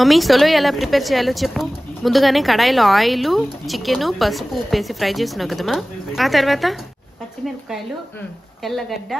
Mummy solo ఎలా prepare చేయాలో చెప్పు. ముందుగానే కడాయిలో ఆయిల్, చికెన్, పసుపు, ఉప్పు వేసి ఫ్రై చేస్తున్నావు కదమ్మా. ఆ తర్వాత పచ్చిమిరపకాయలు, తెల్లగడ్డ,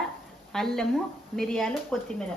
అల్లము, మిరియాలు, కొత్తిమీర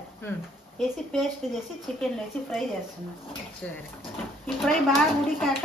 వేసి పేస్ట్ చేసి చికెన్ వేసి ఫ్రై చేస్తున్నాం. ఈ ఫ్రై బాగా ఉడికాక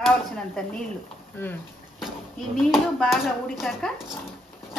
కావలసినంత నీళ్లు, ఈ నీళ్లు బాగా ఉడికాక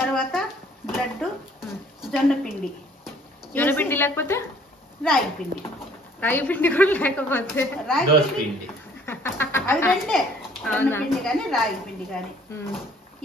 తర్వాత బ్లడ్, జొన్న పిండి లేకపోతే రాగి పిండి, కూడా లేకపోతే రాగి పిండి అవి రెండే, జొన్న పిండి కానీ రాగి పిండి కానీ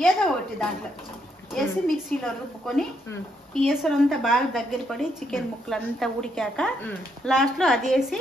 ఏదో ఒకటి దాంట్లో వేసి మిక్సీలో రుబ్బుకొని ఈ ఎసరంతా బాగా దగ్గర పడి చికెన్ ముక్కలంతా ఉడికాక లాస్ట్ లో అది వేసి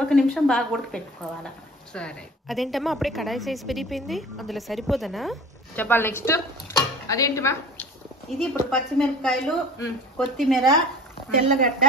1 నిమిషం బాగా ఉడకపెట్టుకోవాలా. సరే. అదేంటమ్మా అప్పుడే కడాయి సైజ్ పెరిగిపోయింది, అందులో సరిపోదనా? చెప్పాలి. నెక్స్ట్ అదేంటిమా? ఇది ఇప్పుడు పచ్చిమిరపకాయలు, కొత్తిమీర, తెల్లగడ్డ,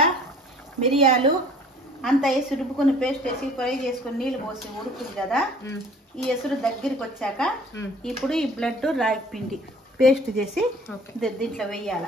మిరియాలు అంతా వేసి రుబ్బుకొని పేస్ట్ వేసి ఫ్రై చేసుకుని నీళ్లు పోసి ఉడుకుతుంది కదా. ఈ ఎసురు దగ్గరికి వచ్చాక ఇప్పుడు ఈ బ్లడ్, రాగి పిండి పేస్ట్ చేసి దీంట్లో వెయ్యాల.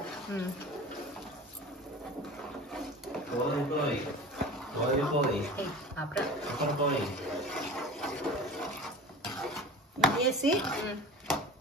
వేసి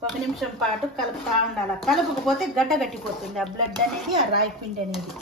1 నిమిషం పాటు కలుపుతా ఉండాలి. కలుపుకపోతే గడ్డ గట్టిపోతుంది ఆ బ్లడ్ అనేది, ఆ రాగి పిండి అనేది.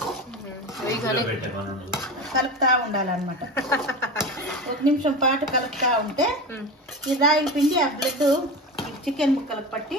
కలుపుతా ఉండాలన్నమాట. 1 నిమిషం పాటు కలుపుతా ఉంటే ఈ రాగి పిండి ఆ బ్లడ్ చికెన్ ముక్కలకు పట్టి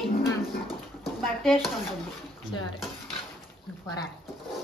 బాగా టేస్ట్ ఉంటుంది.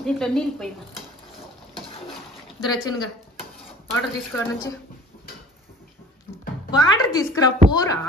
దీంట్లో నీళ్ళు పోయి చిన్నగా వాటర్ తీసుకోవడం నుంచి వాటర్ తీసుకురా పోరా,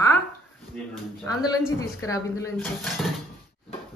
అందులోంచి తీసుకురా, ఇందులోంచి.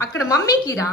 అక్కడ మమ్మీకి రా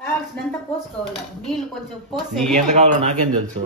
కావాల్సినంత పోసుకోవాలి. నీళ్ళు కొంచెం పోసి ఎంత కావాలో నాకేం తెలుసు.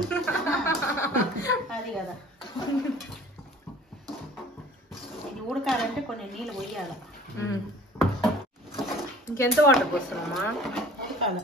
అది కదా, ఇది ఉడకాలంటే కొన్ని నీళ్ళు పోయాలి. ఇంకెంత వాటర్ పోస్తామమ్మా? ఉడకాలి.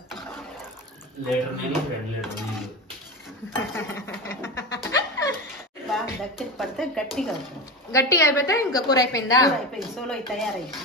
బాగా దగ్గర పడితే గట్టిగా అవుతుంది. గట్టిగా అయిపోతే ఇంకా కూర అయిపోయిందా? అయిపోయింది, సోలో తయారైంది.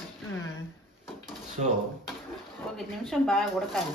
సో 1 నిమిషం బాగా ఉడకాలి.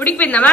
ఉడికిపోయిందమ్మా?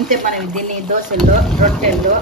ఇంతే. మనం దీన్ని దోశల్లో, రొట్టెల్లో,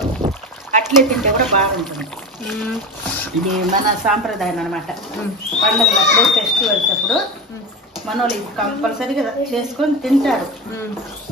అట్లే తింటే కూడా బాగుంటుంది. ఇది మన సాంప్రదాయం అనమాట. పండుగలప్పుడు, ఫెస్టివల్స్ అప్పుడు మనోళ్ళు ఇది కంపల్సరీగా చేసుకొని తింటారు.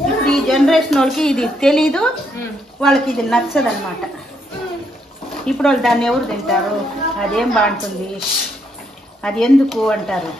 ఇప్పుడు ఈ జనరేషన్ వాళ్ళకి ఇది తెలీదు, వాళ్ళకి ఇది నచ్చదు అనమాట. ఇప్పుడు వాళ్ళు దాన్ని ఎవరు తింటారు, అదేం బాగుంటుంది, అది ఎందుకు అంటారు.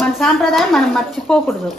మన సాంప్రదాయం మనం మర్చిపోకూడదు.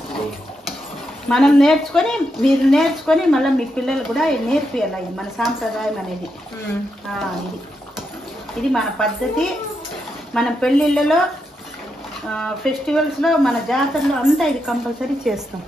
మనం నేర్చుకొని, మీరు నేర్చుకొని మళ్ళీ మీ పిల్లలు కూడా నేర్పియాలి. ఇది మన సాంప్రదాయం అనేది. ఇది మన పద్ధతి. మన పెళ్ళిళ్ళలో, ఫెస్టివల్స్లో, మన జాతరలో అంతా ఇది కంపల్సరీ చేస్తాం.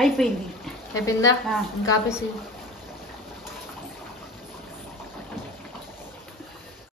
అయిపోయింది. అయిపోయిందా? ఇంకా ఆపేసి